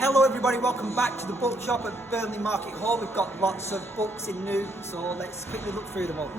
Hello everybody, welcome back to the bookshop at Burnley Market Hall. We've got lots of books in new, so let's quickly look through them all.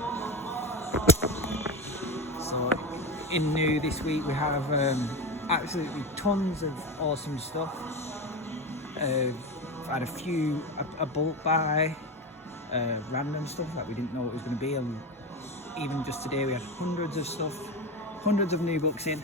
So in new this week we have absolutely tons of awesome stuff. I've had a bulk buy, random stuff that we didn't know it was going to be, and even just today we had hundreds of new books in.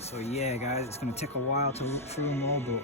So yeah guys, it's going to take a while to look through them all, but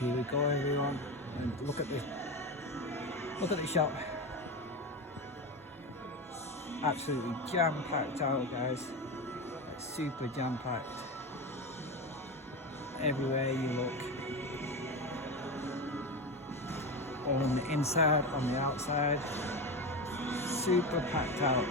here we go everyone, and look at the shop. Absolutely jam-packed out guys, super jam-packed everywhere you look, on the inside, on the outside, super packed out.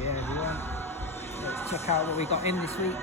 Yeah, everyone, let's check out what we got in this week.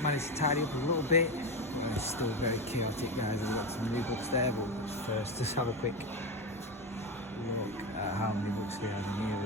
Managed to tidy up a little bit, but it's still very chaotic guys. We've got some new books there, but first just have a quick look at how many books we have in here.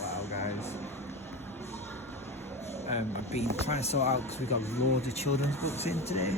Wow guys. I've been trying to sort out because we've got loads of children's books in today.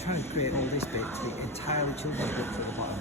Trying to create all this bit to be entirely children's books at the bottom.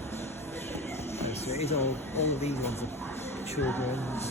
So it is all of these ones are children's,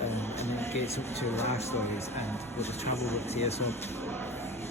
and then it gets up to life stories and with the travel books here. So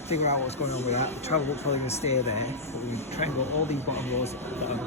figure out what's going on with that. The travel book's probably going to stay there, but we try and go all these bottom rows that are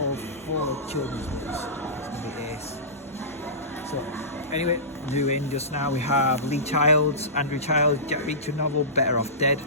all full of children's books. It's going to be ace. So anyway, new in just now we have Lee Child's, Andrew Child's Jack Reacher novel Better Off Dead.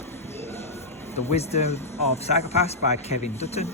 The Wisdom of Psychopaths by Kevin Dutton.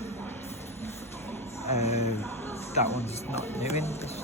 That one's not new in, just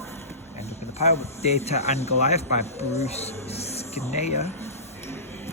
end up in the pile. But Data and Goliath by Bruce Skinner.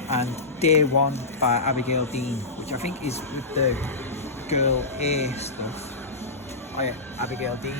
And Day One by Abigail Dean, which I think is with the Girl A stuff. Oh yeah, Abigail Dean.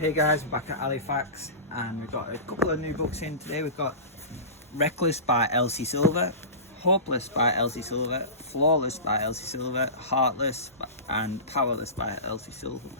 Hey guys, we're back at Halifax and we've got a couple of new books in today. We've got Reckless by Elsie Silver, Hopeless by Elsie Silver, Flawless by Elsie Silver, Heartless and Powerless by Elsie Silver,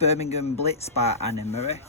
Birmingham Blitz by Anna Murray,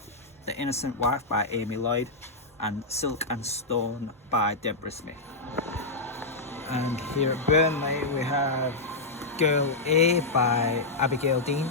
The Innocent Wife by Amy Lloyd, and Silk and Stone by Deborah Smith. And here at Burnley we have Girl A by Abigail Dean,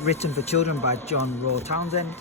Written for Children by John Rowe Townsend,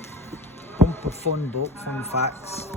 Bumper Fun Book, Fun Facts,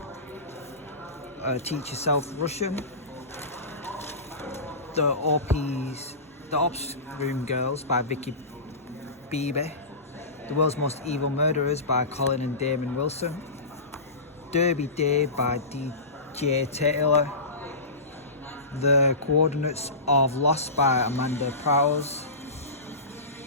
Teach Yourself Russian, The Ops Room Girls by Vicky Beebe, The World's Most Evil Murderers by Colin and Damon Wilson, Derby Day by DJ Taylor, The Coordinates of Loss by Amanda Prowse,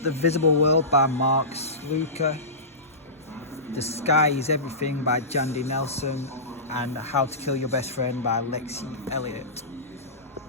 The Visible World by Mark Sluka, The Sky is Everything by Jandy Nelson, and How to Kill Your Best Friend by Lexi Elliott.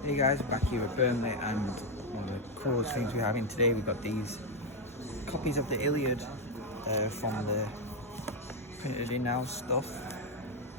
Hey guys, we're back here at Burnley, and one of the coolest things we have in today, we've got these copies of the Iliad from the printed in now stuff.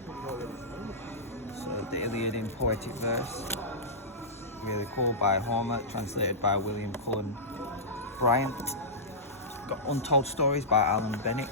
So the Iliad in poetic verse, really cool, by Homer, translated by William Cullen Bryant. Got Untold Stories by Alan Bennett,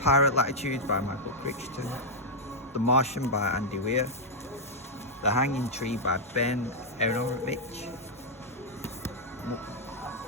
Pirate Latitudes by Michael Crichton, The Martian by Andy Weir, The Hanging Tree by Ben Aronovich,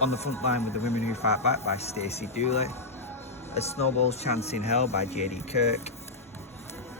On the Front Line with the Women Who Fight Back by Stacey Dooley, A Snowball's Chance in Hell by J.D. Kirk,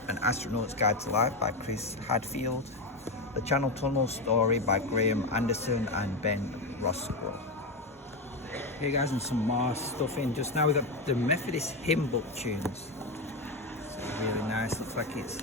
An Astronaut's Guide to Life by Chris Hadfield, The Channel Tunnel Story by Graham Anderson and Ben Roscoe. Hey guys, and some more stuff in just now. We've got the Methodist hymn book tunes. It's really nice, looks like it's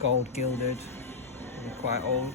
gold gilded, quite old.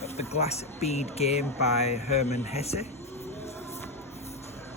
Got the Glass Bead Game by Herman Hesse,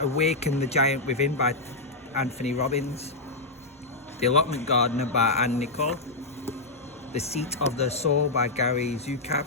Awaken the Giant Within by Anthony Robbins, The Allotment Gardener by Anne Nicole, The Seat of the Soul by Gary Zukav,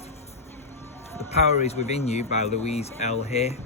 The Power is Within You by Louise L. Hay,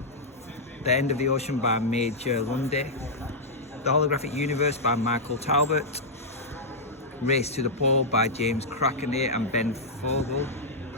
The End of the Ocean by Major Lundy, The Holographic Universe by Michael Talbot, Race to the Pole by James Crackenay and Ben Fogel,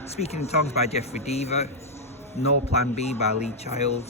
Speaking in Tongues by Jeffrey Deaver, No Plan B by Lee Child,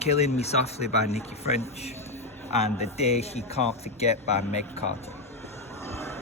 Killing Me Softly by Nikki French, and The Day She Can't Forget by Meg Carter.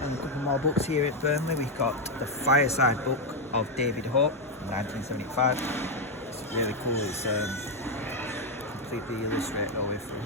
And a couple more books here at Burnley. We've got The Fireside Book of David Hope, 1975. It's really cool. It's completely illustrated all the way through.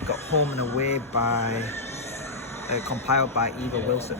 We've got Home and Away by compiled by Eva Wilson.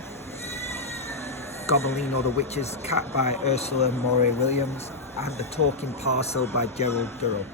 Gobelino the Witch's Cat by Ursula Moray Williams, and The Talking Parcel by Gerald Durrell.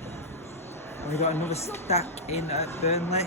We've got another stack in at Burnley.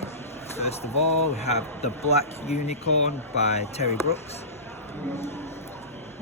First of all, we have The Black Unicorn by Terry Brooks,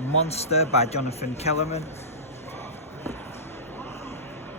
Monster by Jonathan Kellerman,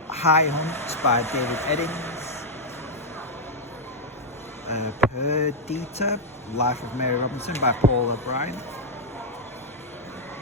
High Hunt by David Eddings, Perdita, Life of Mary Robinson by Paul O'Brien,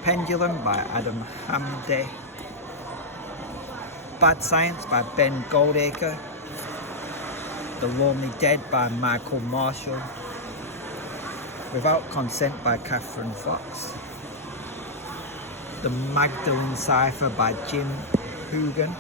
Pendulum by Adam Hamday, Bad Science by Ben Goldacre, The Lonely Dead by Michael Marshall, Without Consent by Catherine Fox, The Magdalene Cipher by Jim Hoogan,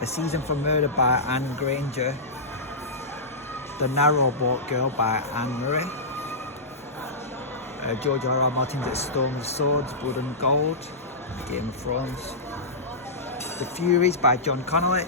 A Season for Murder by Anne Granger, The Narrowboat Girl by Anne Murray, George R.R. Martin's At Storm of Swords, Blood and Gold, Game of Thrones, The Furies by John Connolly,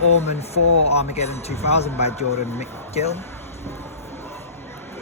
Omen 4 Armageddon 2000 by Jordan McGill,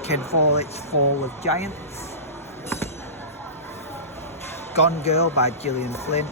Ken Follett's Fall of Giants, Gone Girl by Gillian Flynn,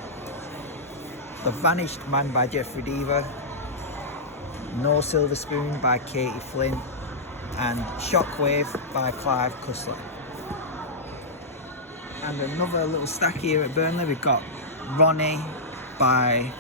The Vanished Man by Jeffrey Deaver, No Silver Spoon by Katie Flynn, and Shockwave by Clive Cussler. And another little stack here at Burnley, we've got Ronnie by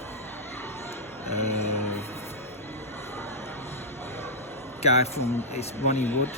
guy from, it's Ronnie Wood.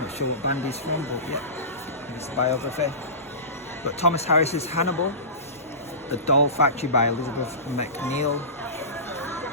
Not sure what band he's from, but yeah, it's a biography. But Thomas Harris's Hannibal, The Doll Factory by Elizabeth McNeil,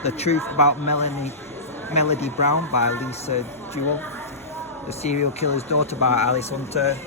The Truth About Melody Brown by Lisa Jewell, The Serial Killer's Daughter by Alice Hunter,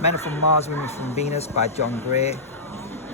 Men Are From Mars, Women From Venus by John Gray,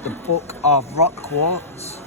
The Book of Rock Quartz,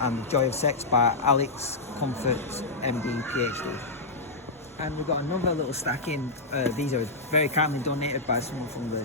and The Joy of Sex by Alex Comforts, MD, PhD. And we've got another little stack in. These are very kindly donated by someone from the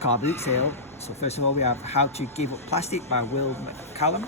car boot sale. So first of all, we have How to Give Up Plastic by Will McCallum,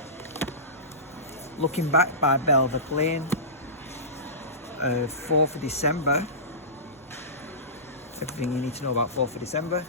Looking Back by Belva Lane, 4th of December, everything you need to know about 4th of December,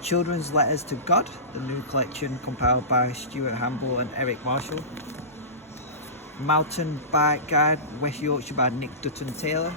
Children's Letters to God, the new collection compiled by Stuart Hamble and Eric Marshall, Mountain Bike Guide West Yorkshire by Nick Dutton Taylor,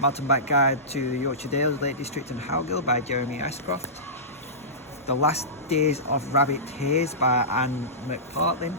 Mountain Bike Guide to the Yorkshire Dales, Lake District and Howgill by Jeremy Ashcroft, The Last Days of Rabbit Haze by Anne McPartlin,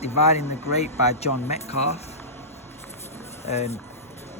Dividing the Grape by John Metcalf, and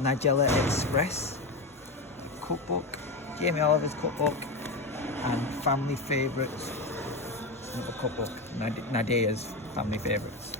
Nigella Express cookbook, Jamie Oliver's cookbook, and Family Favourites, another cookbook, Nadia's Family Favourites.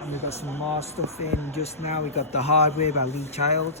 And we've got some more stuff in just now. We've got The Hard Way by Lee Child,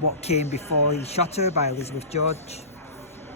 What Came Before He Shot Her by Elizabeth George,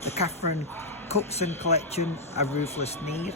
The Catherine Cookson Collection, A Ruthless Need,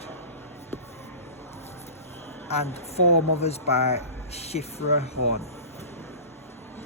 and Four Mothers by Shifra Horn.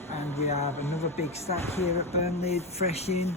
And we have another big stack here at Burnley, fresh in.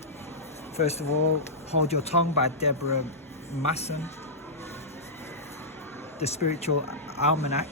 First of all, Hold Your Tongue by Deborah Masson, The Spiritual Almanac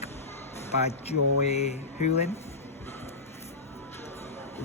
by Joy Hulin,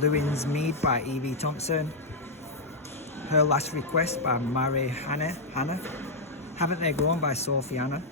Lewin's Mead by Evie Thompson, Her Last Request by Mary Hannah, Haven't They Grown by Sophie Anna,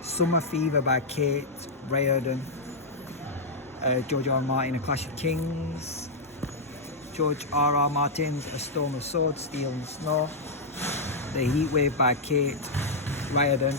Summer Fever by Kate Riordan, George R. R. Martin, A Clash of Kings, George R. R. Martin's A Storm of Swords, Steel and Snow, The Heatwave by Kate Riordan,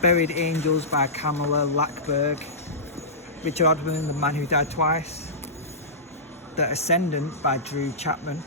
Buried Angels by Kamala Lackberg, Richard Odman, The Man Who Died Twice, The Ascendant by Drew Chapman,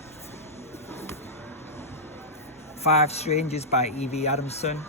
Five Strangers by Evie Adamson,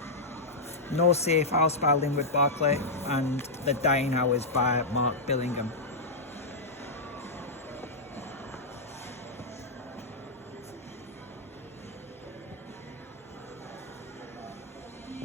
No Safe House by Linwood Barclay, and The Dying Hours by Mark Billingham.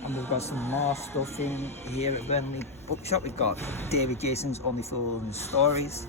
And we've got some more stuff in here at Burnley Bookshop. We've got David Jason's Only Fools and Stories,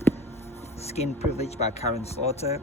Skin Privilege by Karen Slaughter,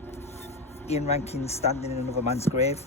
Ian Rankin's Standing in Another Man's Grave,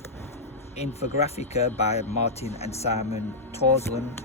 Infographica by Martin and Simon Torsland,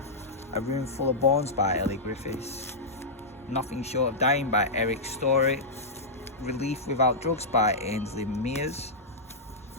A Room Full of Bones by Ellie Griffiths, Nothing Short of Dying by Eric Story, Relief Without Drugs by Ainsley Mears,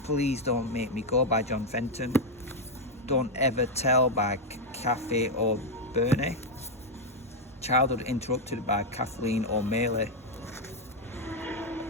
Please Don't Make Me Go by John Fenton, Don't Ever Tell by Kathy O'Byrne, Childhood Interrupted by Kathleen O'Malley,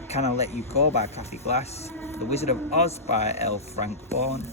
Can I Let You Go by Kathy Glass, The Wizard of Oz by L. Frank Bourne,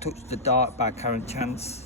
Touch the Dark by Karen Chance,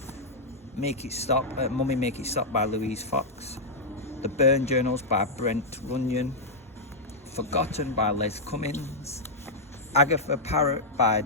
Mummy Make It Stop by Louise Fox, The Burn Journals by Brent Runyon, Forgotten by Les Cummins, Agatha Parrot by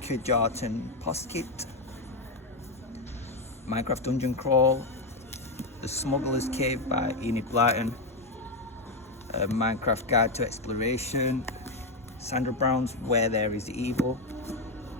Kirjartan Poskett, Minecraft Dungeon Crawl, The Smuggler's Cave by Enid Blyton, Minecraft Guide to Exploration, Sandra Brown's Where There Is Evil,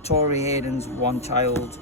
Tori Hayden's One Child,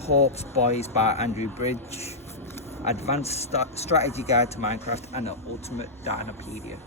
Hope's Boys by Andrew Bridge, Advanced Strategy Guide to Minecraft, and the Ultimate Datanopedia.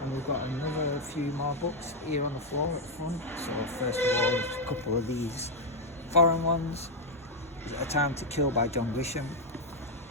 And we've got another few more books here on the floor at front. So first of all, a couple of these foreign ones. A Time to Kill by John Grisham,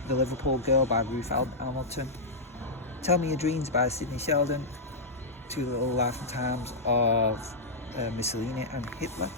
The Liverpool Girl by Ruth Hamilton, Tell Me Your Dreams by Sidney Sheldon, Two Little Life and Times of Mussolini and Hitler,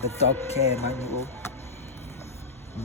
The Dog Care Manual,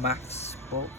Maths book,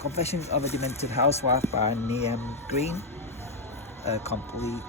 Confessions of a Demented Housewife by Niamh Green, a complete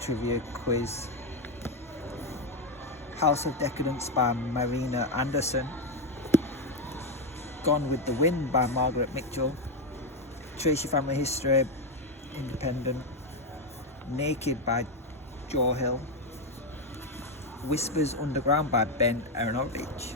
trivia quiz, House of Decadence by Marina Anderson, Gone with the Wind by Margaret Mitchell, Trace Your Family History, independent, Naked by Joe Hill, Whispers Underground by Ben Aronovich,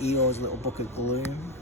E.O.'s Little Book of Gloom,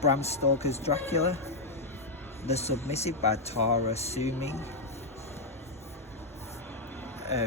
Bram Stoker's Dracula, The Submissive by Tara Sumi,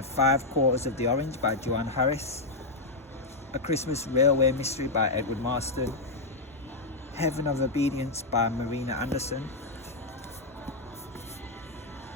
5 Quarters of the Orange by Joanne Harris, A Christmas Railway Mystery by Edward Marston, Heaven of Obedience by Marina Anderson,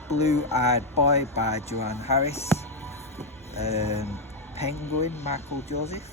Blue Eyed Boy by Joanne Harris, Penguin, Michael Joseph,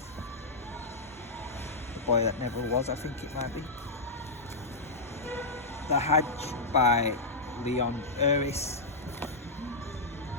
The Boy That Never Was, I think it might be, The Hajj by Leon Uris,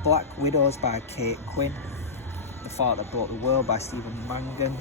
Black Widows by Kate Quinn, The Thought That Brought the World by Stephen Mangan,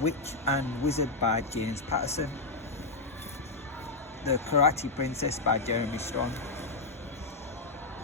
Witch and Wizard by James Patterson, The Karate Princess by Jeremy Strong,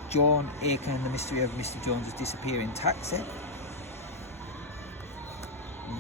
Joan Aiken and the Mystery of Mr. Jones's Disappearing Taxi,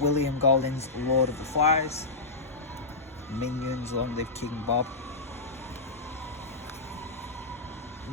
William Golding's Lord of the Flies, Minions, Long Live King Bob,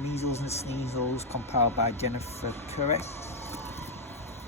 Measles and Sneasels, compiled by Jennifer Curry,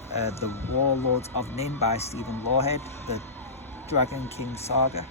The Warlords of Nin by Stephen Lawhead, The Dragon King Saga,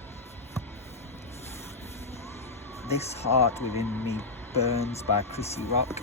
This Heart Within Me Burns by Chrissy Rock,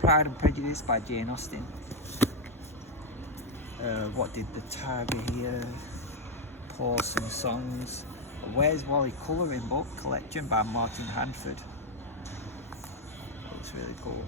Pride and Prejudice by Jane Austen, What Did the Tiger Hear, Some Songs, Where's Wally colouring book collection by Martin Hanford. Looks really cool.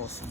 Awesome.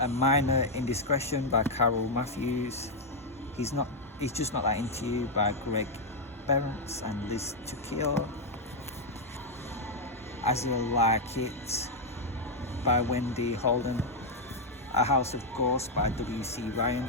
A Minor Indiscretion by Carol Matthews. He's Just Not That Into You by Greg Berence and Liz Tukio. As You Like It by Wendy Holden. A House of Ghosts by W.C. Ryan.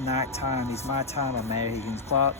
Nighttime Is My Time by Mary Higgins Clark.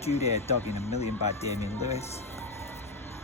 Judy, a Dog in a Million by Damian Lewis.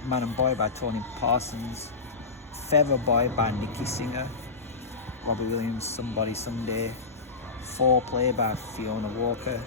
Man and Boy by Tony Parsons. Feather Boy by Nikki Singer. Robbie Williams, Somebody Someday. Foreplay by Fiona Walker.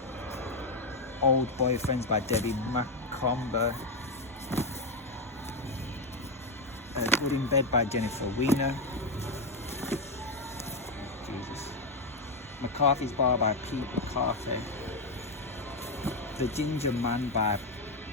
Old Boyfriends by Debbie Macomber. Good in Bed by Jennifer Weiner. McCarthy's Bar by Pete McCarthy. The Ginger Man by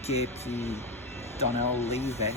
J.P. Donnell Levy.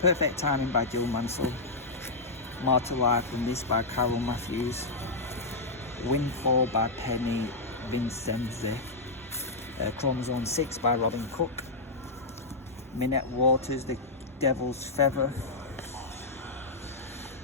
Perfect Timing by Jill Mansell. More to Life Than This by Carol Matthews. Windfall by Penny Vincenzi. Chromosome 6 by Robin Cook. Minette Waters, The Devil's Feather.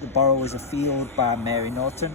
The Borrowers Afield by Mary Norton.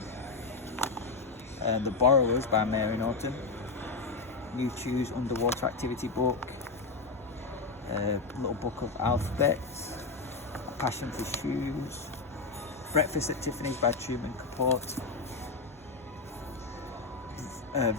The Borrowers by Mary Norton. New Choose Underwater Activity Book. Little Book of Alphabets. Passion for Shoes. Breakfast at Tiffany's by Truman Capote.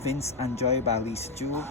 Vince and Joy by Lisa Jewell.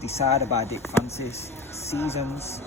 Decider by Dick Francis. Seasons,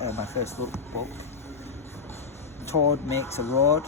my first book. Todd Makes a Road.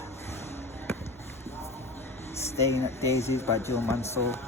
Staying at Daisies by Jill Mansell.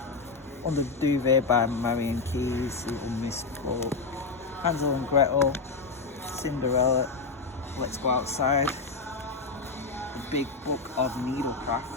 Under the Duvet by Marion Keyes, Little Miss Book. Hansel and Gretel. Cinderella. Let's Go Outside. The Big Book of Needlecraft.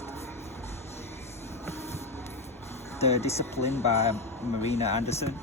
The Discipline by Marina Anderson.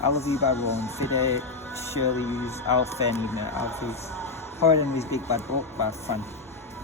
I Love You by Rowan Fidde. Shirley Hughes, Alf and Evening at Alfie's. Horror Henry's Big Bad Book by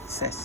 Francisca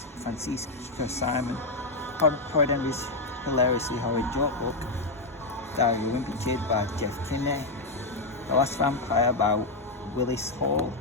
Simon. Horror Henry's Hilariously Horrid Joke Book. Diary of a Wimpy Kid by Jeff Kinney. The Last Vampire by Willis Hall.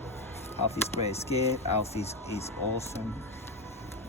Alfie's Great Escape. Alfie's is Awesome.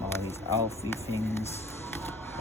All these Alfie things.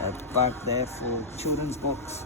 A bag there for children's books.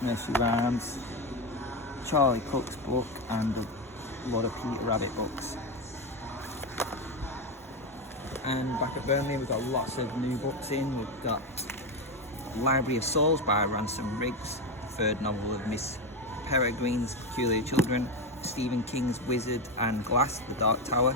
Nursery rhymes. Charlie Cook's book and a lot of Peter Rabbit books. And back at Burnley we've got lots of new books in. We've got Library of Souls by Ransom Riggs, third novel of Miss Peregrine's Peculiar Children. Stephen King's Wizard and Glass, The Dark Tower,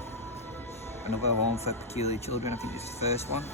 another home for peculiar children, I think it's the first one.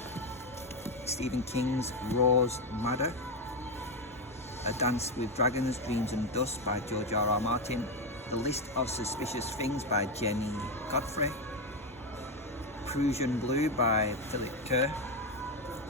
Stephen King's Rose Madder. A Dance with Dragons, Dreams and Dust by George R.R. Martin. The List of Suspicious Things by Jenny Godfrey. Prussian Blue by Philip Kerr.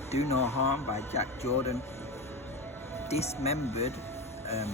Do No Harm by Jack Jordan. Dismembered,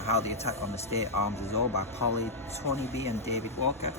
How the Attack on the State Arms Us All by Polly Tony and David Walker.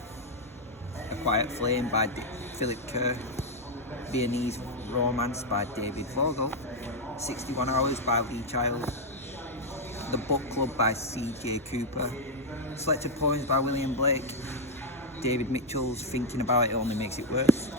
A Quiet Flame by Philip Kerr. Viennese Romance by David Vogel. 61 Hours by Lee Child. The Book Club by C.J. Cooper. Selected Poems by William Blake. David Mitchell's Thinking About It Only Makes It Worse.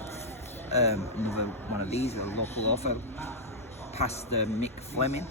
Another one of these, a local author, Pastor Mick Fleming.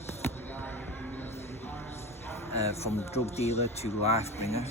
From Drug Dealer to Life Bringer.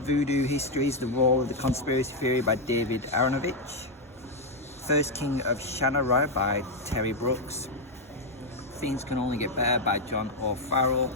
Voodoo Histories, The Role of the Conspiracy Theory by David Aronovich. First King of Shannara by Terry Brooks. Things Can Only Get Better by John O'Farrell.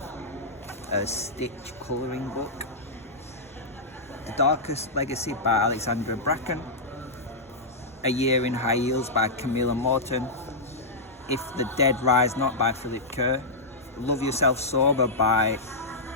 A Stitch colouring book. The Darkest Legacy by Alexandra Bracken. A Year in High Heels by Camilla Morton. If the Dead Rise Not by Philip Kerr. Love Yourself Sober by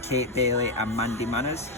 Kate Bailey and Mandy Manners.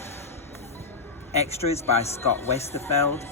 Extras by Scott Westerfeld.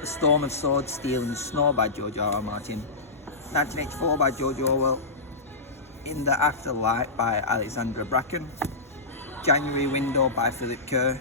A Storm of Swords, Steel and Snow by George R.R. Martin. 1984 by George Orwell. In the Afterlight by Alexandra Bracken. January Window by Philip Kerr.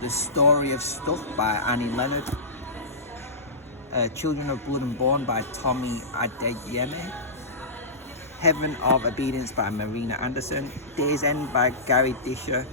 The Story of Stuff by Annie Leonard. Children of Blood and Bone by Tommy Adeyemi. Heaven of Obedience by Marina Anderson. Day's End by Gary Disher.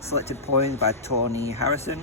Selected Poems by Tony Harrison.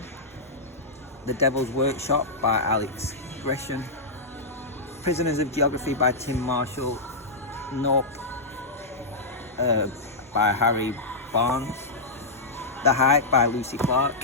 The Devil's Workshop by Alex Gresham. Prisoners of Geography by Tim Marshall. Nope by Harry Barnes. The Hike by Lucy Clark.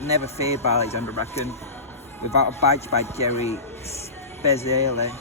Never Fade by Alexandra Bracken. Without a Badge by Jerry Speziale.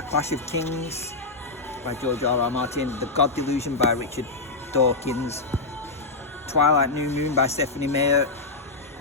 A Clash of Kings by George R.R. Martin. The God Delusion by Richard Dawkins. Twilight New Moon by Stephanie Meyer.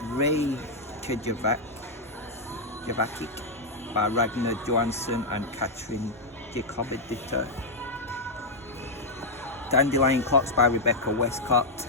Ray Javakic by Ragnar Johansson and Katrin Jacobeditter. Dandelion Clocks by Rebecca Westcott.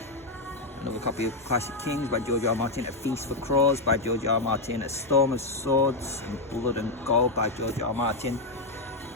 Another copy of Classic Kings by George R. R. Martin. A Feast for Crows by George R. R. Martin. A Storm of Swords and Blood and Gold by George R. R. Martin.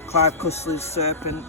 Clive Cussler's Serpent.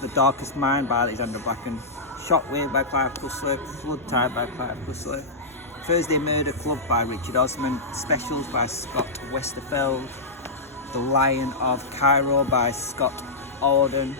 The Darkest Mind by Alexander Bracken. Shockwave by Clive Cussler. Flood Tide by Clive Cussler. Thursday Murder Club by Richard Osman. Specials by Scott Westerfeld. The Lion of Cairo by Scott Auden.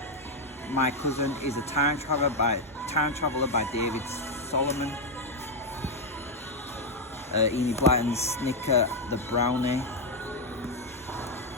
My Cousin is a Time Traveller by David Solomon. Enid Blyton's Snicker the Brownie.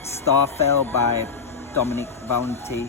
Starfell by Dominic Valenti.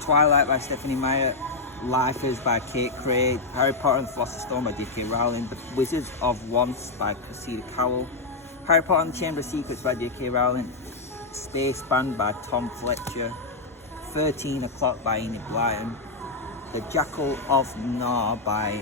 Twilight by Stephanie Meyer. Lifers by Kate Craig. Harry Potter and the Philosopher's Stone by J.K. Rowling. The Wizards of Once by Cressida Cowell. Harry Potter and the Chamber of Secrets by J.K. Rowling. Space Band by Tom Fletcher. 13 O'Clock by Enid Blyton. The Jackal of Nar by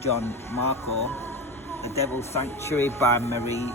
John Marco. The Devil's Sanctuary by Marie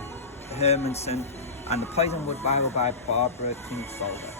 Hermanson. And the Poisonwood Bible by Barbara Kingsolver.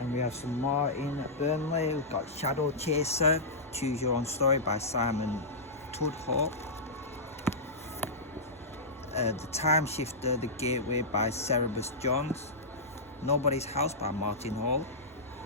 And we have some more in Burnley. We've got Shadow Chaser, Choose Your Own Story by Simon Tudhope. The Time Shifter, The Gateway by Cerebus Jones. Nobody's House by Martin Hall.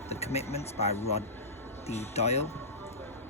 The Commitments by Rod D. Doyle.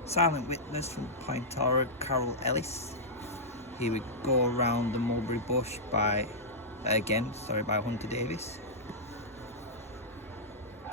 Silent Witness from Pointora, Carol Ellis. Here We Go Around the Mulberry Bush by Hunter Davis.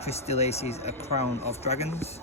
Christy Lacey's A Crown of Dragons.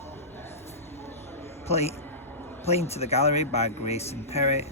Playing to the Gallery by Grayson Perry.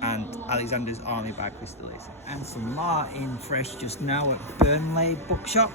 And Alexander's Army by Christy Lacey. And some more in fresh just now at Burnley Bookshop.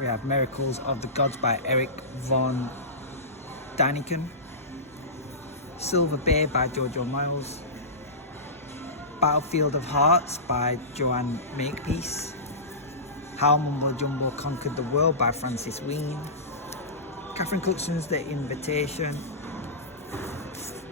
We have Miracles of the Gods by Eric von Daniken. Silver Bay by Jojo Miles. Battlefield of Hearts by Joanne Makepeace. How Mumbo Jumbo Conquered the World by Francis Wheen. Catherine Cookson The Invitation.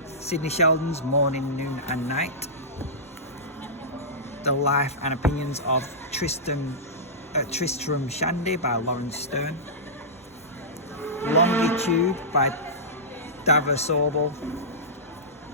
Sidney Sheldon's Morning, Noon and Night. The Life and Opinions of Tristram Shandy by Lawrence Stern. Longitude by Davos Sobel.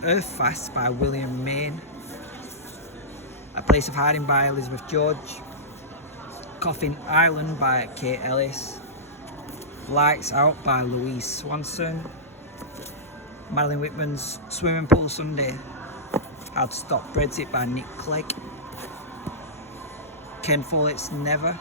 Earth Fast by William Main. A Place of Hiding by Elizabeth George. Coffin Island by Kate Ellis. Lights Out by Louise Swanson. Madeline Whitman's Swimming Pool Sunday. How to Stop Brexit by Nick Clegg. Ken Follett's Never.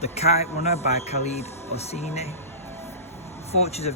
The Kite Runner by Khalid Hosseini. Forces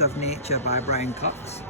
of Nature by Brian Cox.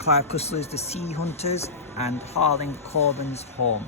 Clive Cussler's The Sea Hunters and Harlan Coben's Home.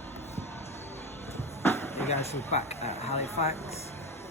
You guys are back at Halifax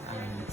and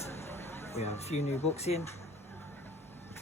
we have a few new books in.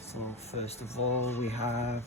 So first of all we have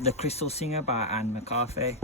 The Crystal Singer by Anne McCarthy.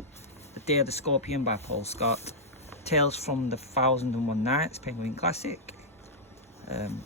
The Day of the Scorpion by Paul Scott. Tales from the 1001 Nights, Penguin Classic.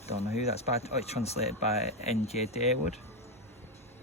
Don't know who that's by. Oh, it's translated by N.J. Daywood.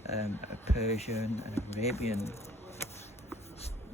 A Persian and Arabian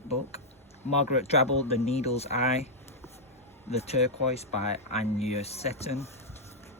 book. Margaret Drabble, The Needle's Eye. The Turquoise by Anya Seton.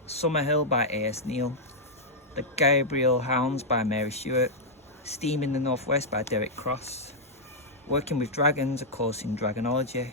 Summerhill by A.S. Neil. The Gabriel Hounds by Mary Stewart. Steam in the Northwest by Derek Cross. Working with Dragons, A Course in Dragonology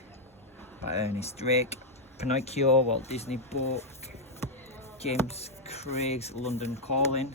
by Ernest Drake. Pinocchio, Walt Disney book. James Craig's London Calling.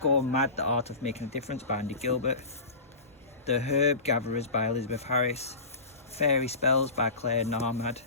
Go Mad, The Art of Making a Difference by Andy Gilbert. The Herb Gatherers by Elizabeth Harris. Fairy Spells by Claire Narmad.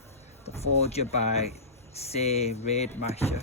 The Forger by Say Raid Masher.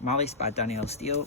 Malice by Danielle Steele.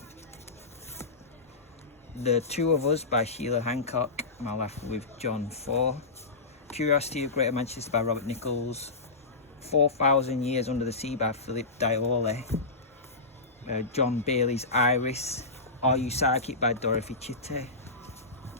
The Two of Us by Sheila Hancock. My Life with John Ford. Curiosity of Greater Manchester by Robert Nichols. 4,000 Years Under the Sea by Philip Dioli. John Bailey's Iris. Are You Psychic by Dorothy Chitte.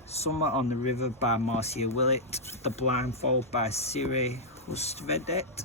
Summer on the River by Marcia Willett. The Blindfold by Siri Hustvedt.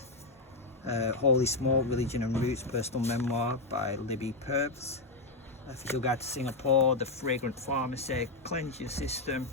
Holy Smoke, Religion and Roots, Personal Memoir by Libby Purves. Official Guide to Singapore, The Fragrant Pharmacy, Cleanse Your System,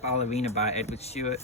Ballerina by Edward Stewart.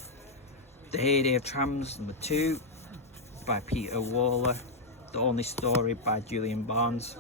The Heyday of Trams, number 2 by Peter Waller. The Only Story by Julian Barnes.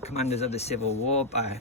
Commanders of the Civil War by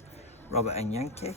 Robert N. Yankee.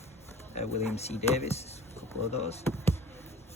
William C. Davis, a couple of those.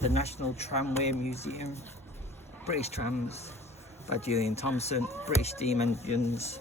The National Tramway Museum, British Trams by Julian Thompson, British Steam Engines,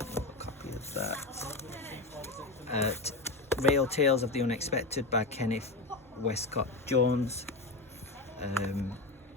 a copy of that. Rail Tales of the Unexpected by Kenneth Westcott Jones.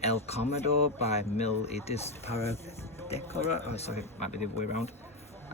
El Commodore by Mil Idis Paradecora, oh sorry, might be the other way around.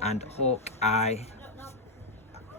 And Hawkeye,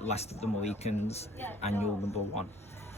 Last of the Mohicans, Annual #1.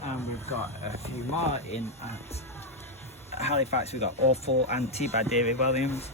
And we've got a few more in at Halifax. We've got Awful Auntie by David Williams,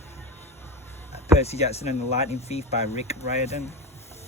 Percy Jackson and the Lightning Thief by Rick Riordan,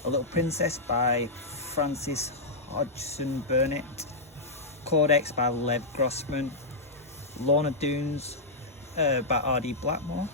A Little Princess by Francis Hodgson Burnett, Codex by Lev Grossman, Lorna Doones by R.D. Blackmore.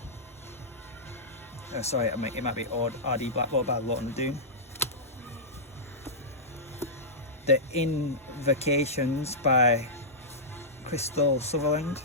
Sorry, it might be R.D. Blackmore by Lorna Doone. The Invocations by Crystal Sutherland.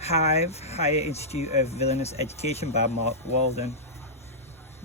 Hive, Higher Institute of Villainous Education by Mark Walden.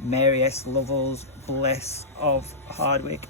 Mary S. Lovell's Bess of Hardwick.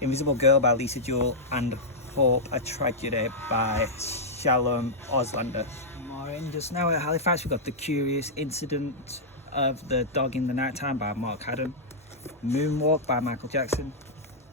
Invisible Girl by Lisa Jewell, and Hope, A Tragedy by Shalom Oslander. More in just now at Halifax, we've got The Curious Incident of the Dog in the Nighttime by Mark Haddon. Moonwalk by Michael Jackson.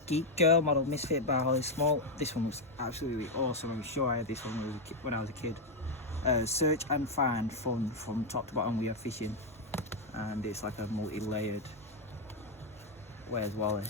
Geek Girl, Model Misfit by Holly Small. This one was absolutely awesome. I'm sure I had this one when I was a kid. Search and Find, fun from top to bottom. We are fishing, and it's like a multi-layered Where's Wally.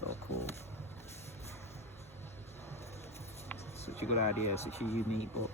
So cool. Such a good idea, such a unique book.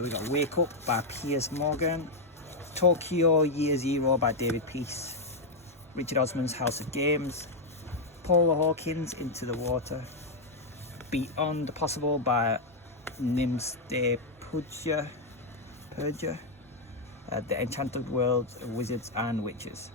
We got Wake Up by Piers Morgan. Tokyo Year Zero by David Peace. Richard Osman's House of Games. Paula Hawkins, Into the Water. Beyond the Possible by Nimsday Purger. The Enchanted World of Wizards and Witches.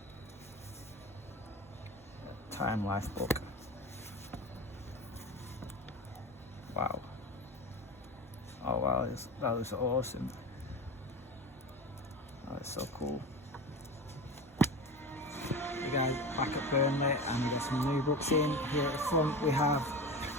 Time Life book. Wow. Oh wow, that was awesome. Oh, that's so cool. You guys back at Burnley, and we got some new books in. Here at the front we have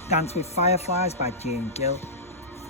Dance with Fireflies by Jane Gill.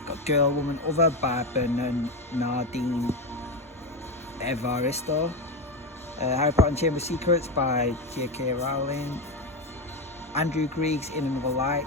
Got Girl, Woman, Other by Bernardine Evaristo. Harry Potter and Chamber of Secrets by J.K. Rowling. Andrew Grieg's In Another Light.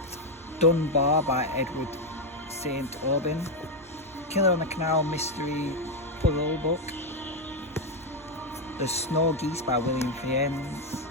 Dunbar by Edward St. Aubin. Killer on the Canal Mystery Puzzle Book. The Snow Geese by William Fiennes.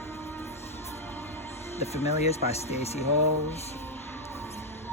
The Familiars by Stacey Halls.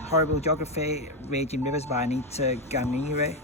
Horrible Geography, Raging Rivers by Anita Ganire.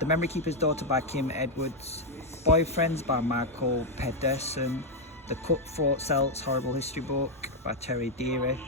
The Memory Keeper's Daughter by Kim Edwards. Boyfriends by Michael Pedersen. The Cutthroat Celts Horrible History Book by Terry Deary.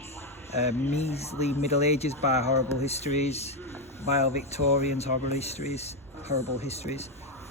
Measly Middle Ages by Horrible Histories. Vile Victorians Horrible Histories.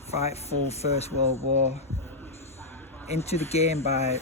Frightful First World War. Into the Game by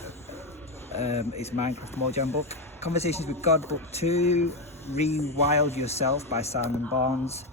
it's Minecraft Mojang book. Conversations with God book 2. Rewild Yourself by Simon Barnes.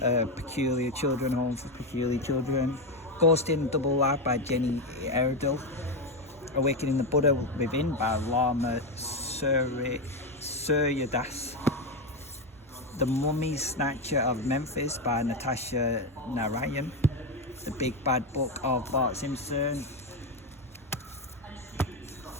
Peculiar Children, Home for Peculiar Children. Ghost in Double Life by Jenny Erdel. Awakening the Buddha Within by Lama Suryadas. The Mummy Snatcher of Memphis by Natasha Narayan. The Big Bad Book of Bart Simpson.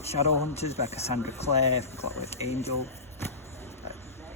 Shadowhunters by Cassandra Clare from Clockwork Angel.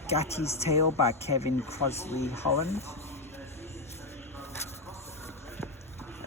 Gatti's Tale by Kevin Crosley Holland.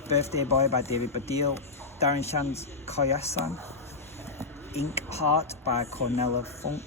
Birthday Boy by David Baddiel. Darren Shan's Koyasan. Ink Heart by Cornella Funk.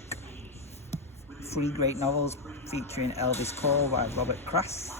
3 great novels featuring Elvis Cole by Robert Crass.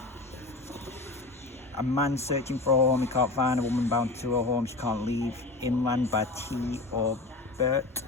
A Man Searching for a Home He Can't Find, A Woman Bound to a Home She Can't Leave. Inland by T. O. Burt.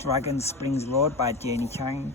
Dragon Springs Road by Janie Chang.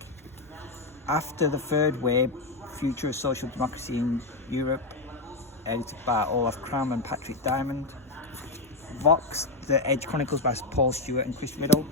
After the Third Wave, Future of Social Democracy in Europe, edited by Olaf Cram and Patrick Diamond. Vox, The Edge Chronicles by Paul Stewart and Chris Riddle.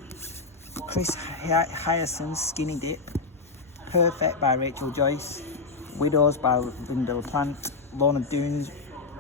Chris Hyacinth's Skinny Dip. Perfect by Rachel Joyce. Widows by Linda LaPlante. Lorna Doones,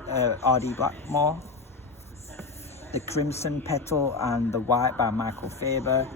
R.D. Blackmore. The Crimson Petal and the White by Michael Faber.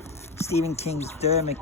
Stephen King's Dermot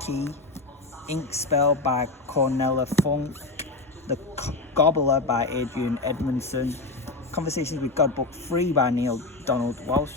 Ink Spell by Cornelia Funk, The Gobbler by Adrian Edmondson, Conversations with God Book 3 by Neil Donald Walsh,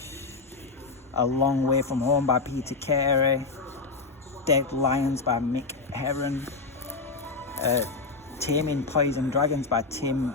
A Long Way From Home by Peter Carey, Dead Lions by Mick Herron, Taming Poison Dragons by Tim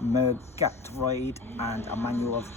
Murgatroyd, and A Manual of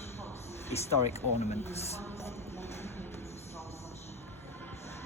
Historic Ornaments.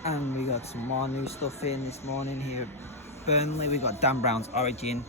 And we got some more new stuff in this morning here at Burnley. We got Dan Brown's Origin,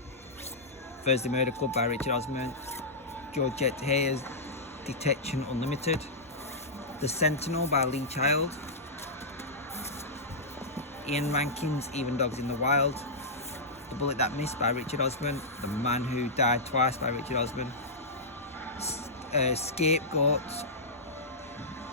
Thursday Murder Club by Richard Osman, Georgette Heyer's Detection Unlimited, The Sentinel by Lee Child, Ian Rankin's Even Dogs in the Wild, The Bullet That Missed by Richard Osman, The Man Who Died Twice by Richard Osman, Scapegoats,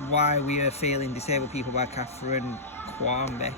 Why We Are Failing Disabled People by Catherine Kwame,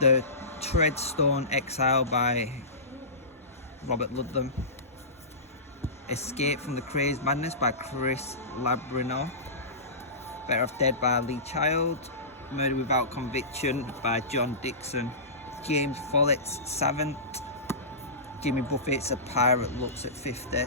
The Treadstone Exile by Robert Ludlum, Escape from the Crazed Madness by Chris Labrino, Better Off Dead by Lee Child, Murder Without Conviction by John Dixon, James Follett's Savant, Jimmy Buffett's A Pirate Looks at 50,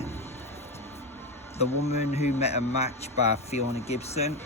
The Woman Who Met a Match by Fiona Gibson,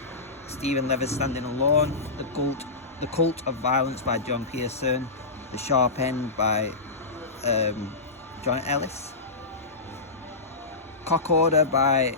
Stephen Leather's Standing Alone, The Cult of Violence by John Pearson, The Sharp End by John Ellis, Cock Order by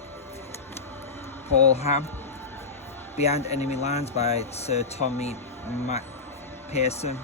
Paul Ham, Behind Enemy Lines by Sir Tommy McPherson,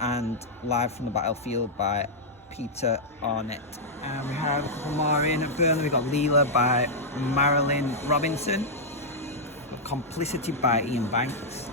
and Live from the Battlefield by Peter Arnett. And we have a couple more in at Burnley. We've got Leela by Marilyn Robinson, Complicity by Ian Banks,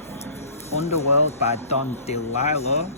Underworld by Don DeLillo,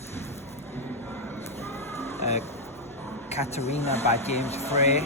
Katerina by James Frey,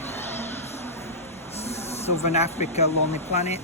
Southern Africa Lonely Planet,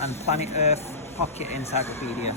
and Planet Earth Pocket Encyclopedia.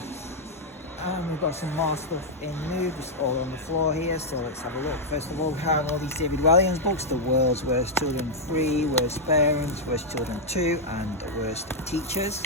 And we've got some more stuff in new, just all on the floor here, so let's have a look. First of all, we have all these David Walliams books: The World's Worst Children 3, Worst Parents, Worst Children 2, and Worst Teachers.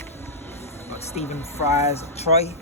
We've got Stephen Fry's Troy,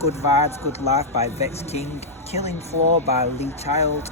Good Vibes, Good Life by Vex King, Killing Floor by Lee Child,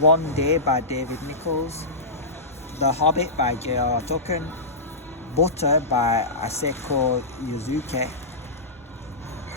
One Day by David Nichols, The Hobbit by J.R.R. Tolkien, Butter by Aseko Yuzuke.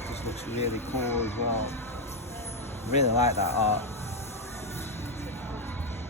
Just looks really cool as well. Really like that art.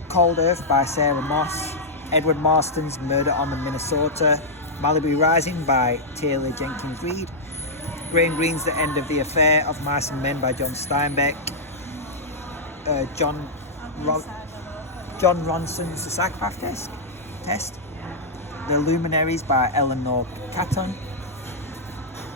Cold Earth by Sarah Moss, Edward Marston's Murder on the Minnesota, Malibu Rising by Taylor Jenkins Reid, Graham Greene's The End of the Affair of Mice and Men by John Steinbeck, John Ronson's The Psychopath Test, The Luminaries by Eleanor Catton,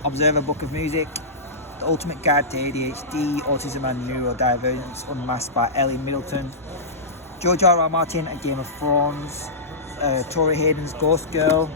Observer Book of Music, The Ultimate Guide to ADHD, Autism and Neurodivergence Unmasked by Ellie Middleton, George R.R. Martin, A Game of Thrones, Tori Hayden's Ghost Girl,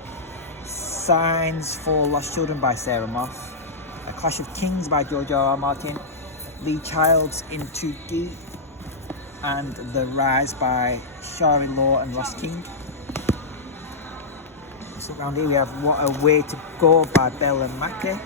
Signs for Lost Children by Sarah Moss, A Clash of Kings by George R.R. Martin, Lee Child's In Too Deep, and The Rise by Shari Law and Ross King. So around here we have What a Way to Go by Bella Mackey,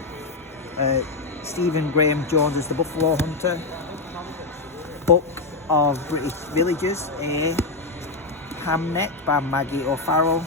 Stephen Graham Jones's The Buffalo Hunter, Book of British Villagers, Hamnet by Maggie O'Farrell,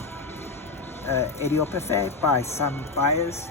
Idiopathy by Sam Byers,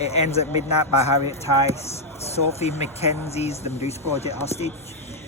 It Ends at Midnight by Harriet Tice, Sophie Mackenzie's The Medusa Project Hostage,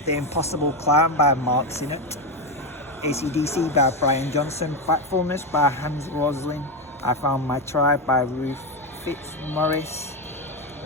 The Impossible Climb by Mark Sinnott, AC/DC by Brian Johnson, Factfulness by Hans Rosling, I Found My Tribe by Ruth Fitzmaurice,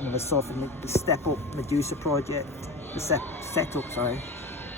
another Sophie The Step Up Medusa Project,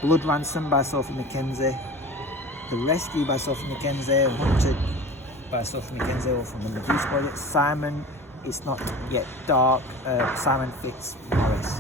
Blood Ransom by Sophie Mackenzie, The Rescue by Sophie Mackenzie, Hunted by Sophie Mackenzie, all from the Medusa Project, Simon It's Not Yet Dark, Simon Fitzmaurice.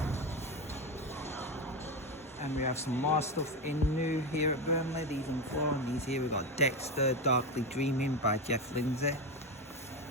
And we have some more stuff in new here at Burnley. These on the floor, and these here we've got Dexter Darkly Dreaming by Jeff Lindsay,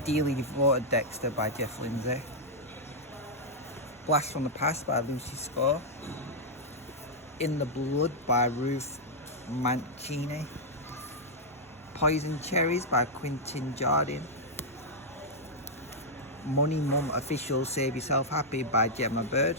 Dearly Devoted Dexter by Jeff Lindsay, Blast from the Past by Lucy Score, In the Blood by Ruth Mancini, Poison Cherries by Quentin Jardine, Money Mum Official Save Yourself Happy by Gemma Bird.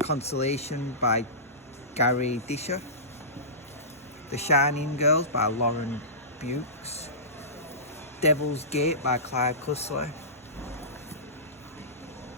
Consolation by Gary Disher. The Shining Girls by Lauren Bukes. Devil's Gate by Clive Cussler.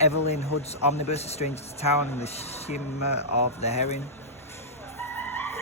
Evelyn Hood's Omnibus, A Stranger to Town and the Shimmer of the Herring.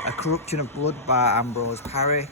A Corruption of Blood by Ambrose Parry.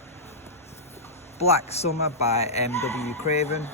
Black Summer by M.W. Craven.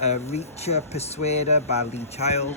Reacher Persuader by Lee Child.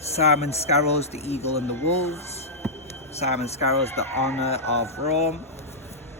Simon Scarrow's The Eagle and the Wolves. Simon Scarrow's The Honour of Rome.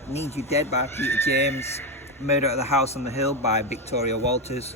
Need You Dead by Peter James. Murder at the House on the Hill by Victoria Walters.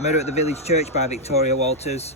Murder at the Village Church by Victoria Walters.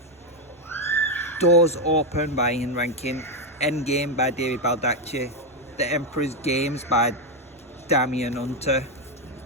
Doors Open by Ian Rankin. Endgame by David Baldacci. The Emperor's Games by Damien Hunter.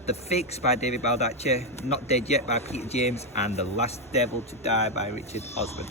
The Fix by David Baldacci. Not Dead Yet by Peter James. And The Last Devil to Die by Richard Osman.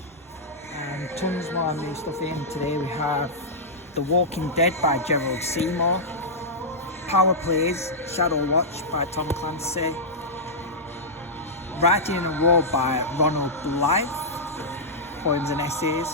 And tons more new stuff in. Today we have The Walking Dead by Gerald Seymour. Power Plays Shadow Watch by Tom Clancy. Writing in a War by Ronald Blythe. Poems and Essays.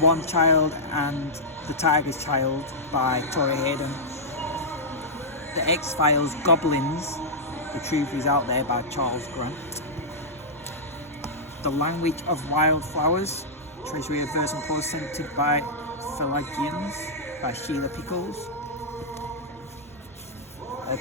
One Child and the Tiger's Child by Tori Hayden. The X-Files Goblins, The Truth Is Out There by Charles Grant. The Language of Wildflowers, Treasury of Verse and Prose Centered by Pelagians by Sheila Pickles.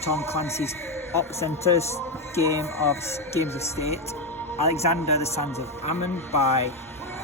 Tom Clancy's Op Centers, Games of State. Alexander the Sons of Ammon by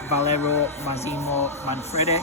Valero Massimo Manfredi.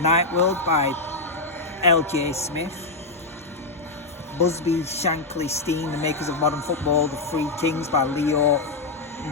Night World by L.J. Smith. Busby Shankly Steen, The Makers of Modern Football, The Three Kings by Leo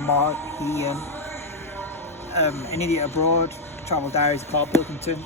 Marhian. An Idiot Abroad, Travel Diaries of Paul Pilkington.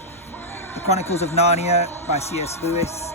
The Chronicles of Narnia by C.S. Lewis.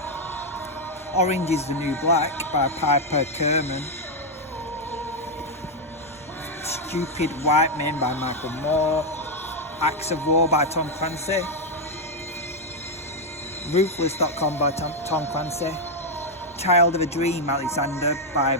Orange is the New Black by Piper Kerman. Stupid White Men by Michael Moore. Acts of War by Tom Clancy. Ruthless.com by Tom Clancy. Child of a Dream, Alexander by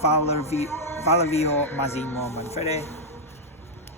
Valerio Massimo Manfredi.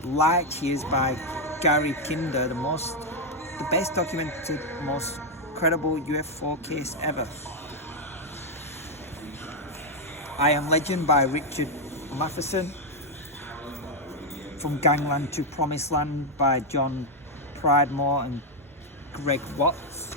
Light Years by Gary Kinder, the best documented, most credible UFO case ever. I Am Legend by Richard Matheson. From Gangland to Promised Land by John Pridemore and Greg Watts.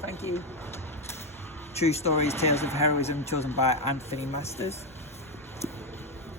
Thank you. True Stories, Tales of Heroism, chosen by Anthony Masters.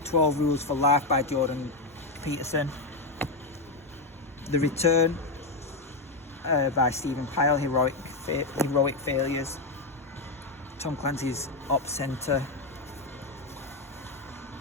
12 Rules for Life by Jordan Peterson. The Return by Stephen Pyle, Heroic Failures. Tom Clancy's Op Center.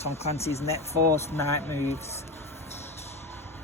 Tom Clancy's Net Force, Night Moves.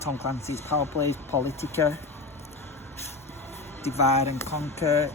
Tom Clancy's Power Plays, Politica. Divide and Conquer.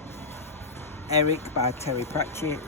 Eric by Terry Pratchett.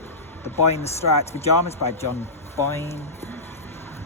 The Boy in the Striped Pajamas by John Boyne.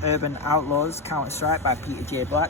Urban Outlaws, Counter-Strike by Peter J. Black.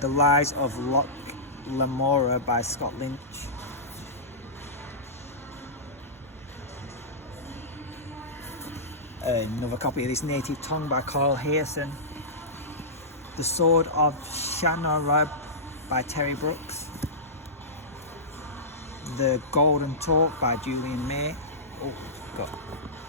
The Lies of Locke Lamora by Scott Lynch. Another copy of This Native Tongue by Carl Hayson. The Sword of Shanarab by Terry Brooks. The Golden Talk by Julian May. Oh, got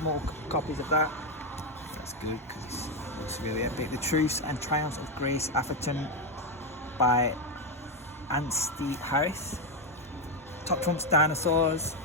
more copies of that. That's good because it's really epic. The Truths and Triumphs of Grace Atherton by Anstey Harris. Top Trumps Dinosaurs.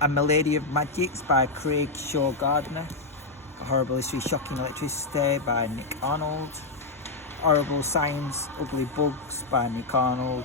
A Malady of Magics by Craig Shaw Gardner. A Horrible History, Shocking Electricity by Nick Arnold. Horrible Science, Ugly Bugs by Nick Arnold.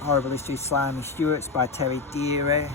Horrible History, Slimy Stewarts by Terry Deere.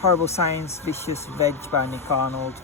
Horrible Science, Vicious Veg by Nick Arnold.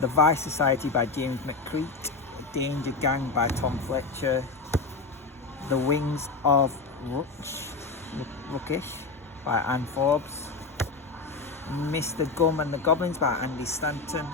The Vice Society by James McCreate. Danger Gang by Tom Fletcher. The Wings of Rookish by Anne Forbes. Mr. Gum and the Goblins by Andy Stanton.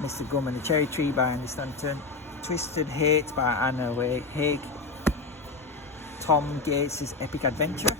Mr. Gum and the Cherry Tree by Andy Stanton. Twisted Hate by Anna Haig. Tom Gates' Epic Adventure.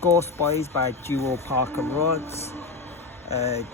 Ghost Boys by Duo Parker Rhodes. The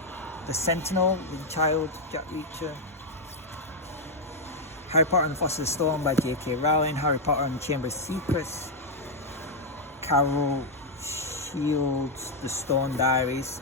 Sentinel with Child, Jack Reacher. Harry Potter and the Philosopher's Stone by J.K. Rowling. Harry Potter and the Chamber of Secrets. Carol Shields' The Stone Diaries.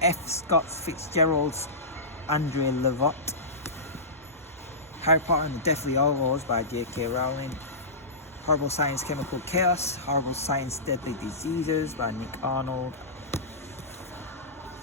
F. Scott Fitzgerald's Andre Levott. Harry Potter and the Deathly Hallows by J.K. Rowling. Horrible Science Chemical Chaos. Horrible Science Deadly Diseases by Nick Arnold.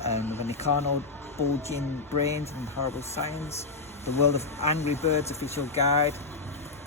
With Nick Arnold, Bulging Brains and Horrible Science. The World of Angry Birds Official Guide.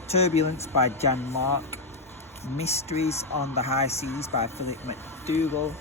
Turbulence by Jan Mark. Mysteries on the High Seas by Philip McDougall.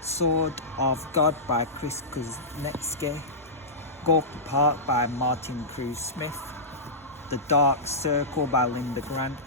Sword of God by Chris Kuznetsky. Gorky Park by Martin Cruz Smith. The Dark Circle by Linda Grant.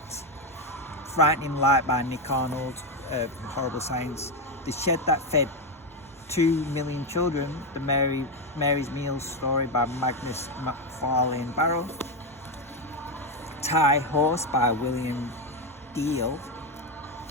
Frightening Light by Nick Arnold, Horrible Science. The Shed That Fed 2 Million Children, The Mary's Meals Story by Magnus MacFarlane Barrow. Thai Horse by William Deal.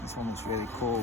This one was really cool.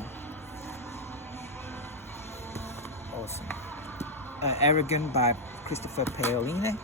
Awesome. Eragon by Christopher Paolini.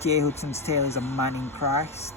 J. Hudson's Tale is a Man in Christ.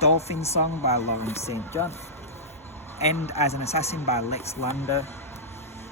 Dolphin Song by Lawrence St. John. End as an Assassin by Lex Lander.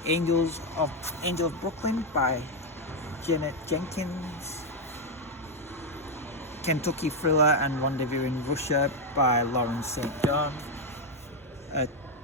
Angel of Brooklyn by Janet Jenkins. Kentucky Thriller and Rendezvous in Russia by Lawrence St. John.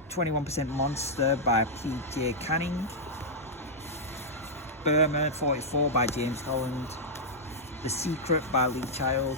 21% Monster by P.J. Canning. Burma 44 by James Holland. The Secret by Lee Child.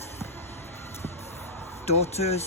Daughter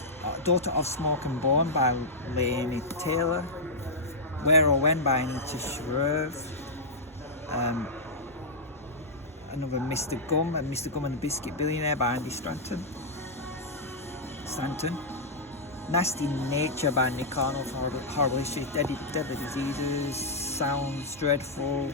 of Smoke and Bone by Laini Taylor. Where or When by Anita Shreve. Another Mr. Gum and Mr. Gum and the Biscuit Billionaire by Andy Stanton. Nasty Nature by Nick Arnold. Horrible History. Deadly Diseases. Sounds Dreadful.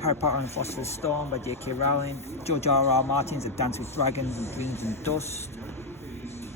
Harry Potter and the Philosopher's Stone by J.K. Rowling. George R.R. Martin's A Dance with Dragons and Dreams and Dust.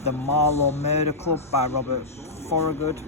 The Marlowe Murder Club by Robert Thorogood.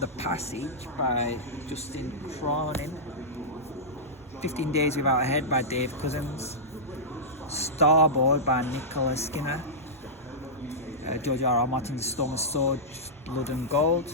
The Passage by Justin Cronin. 15 Days Without a Head by Dave Cousins. Starboard by Nicola Skinner. George R.R. Martin's Storm and Sword, Blood and Gold.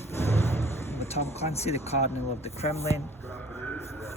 The Tom Clancy, The Cardinal of the Kremlin.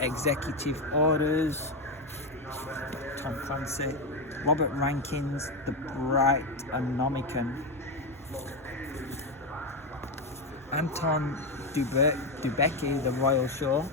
Executive Orders, Tom Clancy. Robert Rankins, The Bright Anomicon. Anton Dubecki, The Royal Show.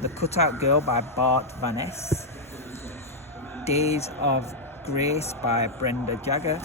The Cutout Girl by Bart Van Ness. Days of Grace by Brenda Jagger.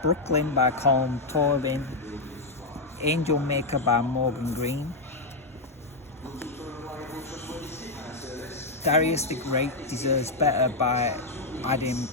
Brooklyn by Colm Tobin. Angel Maker by Morgan Green. Darius the Great Deserves Better by Adam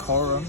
Coram.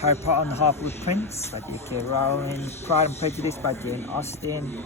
Harry Potter and the Half-Blood Prince by J.K. Rowling. Pride and Prejudice by Jane Austen.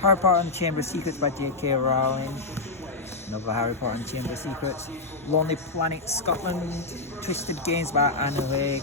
Harry Potter and the Chamber of Secrets by J.K. Rowling. Another Harry Potter and the Chamber of Secrets. Lonely Planet Scotland. Twisted Games by Anna Haig.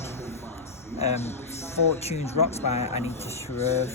Fortune's Rocks by Anita Shreve.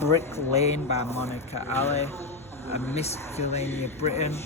Brick Lane by Monica Alley. And Miscellanea Britain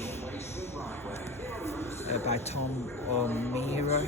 by Tom O'Meara.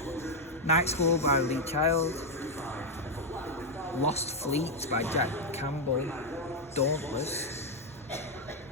Night School by Lee Child. Lost Fleet by Jack Campbell. Dauntless.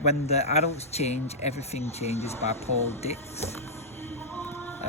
When the Adults Change, Everything Changes by Paul Dix.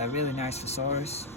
Really nice thesaurus.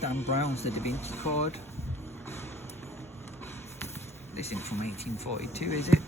Dan Brown's The Da Vinci Code. This isn't from 1842, is it?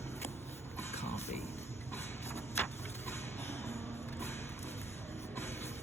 Can't be.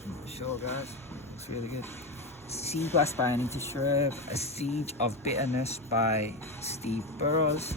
I'm not sure, guys. It's really good. Sea Glass by Anita Shreve. A Siege of Bitterness by Steve Burrows.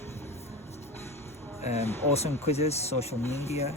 Awesome Quizzes, Social Media.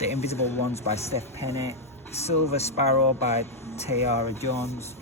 The Invisible Ones by Steph Penney. Silver Sparrow by Tayara Jones.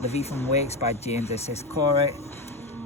Leviathan Wakes by James S.S. Corey.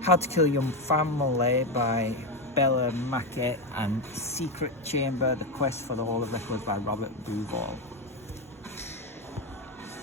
How to Kill Your Family by Bella Mackett, and Secret Chamber, The Quest for the Hall of Records by Robert Duvall.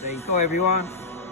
There you go, everyone.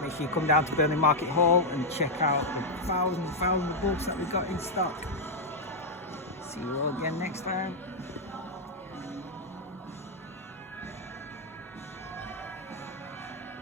make sure you come down to Burnley Market Hall and check out the thousands of books that we've got in stock. See you all again next time.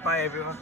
Bye everyone.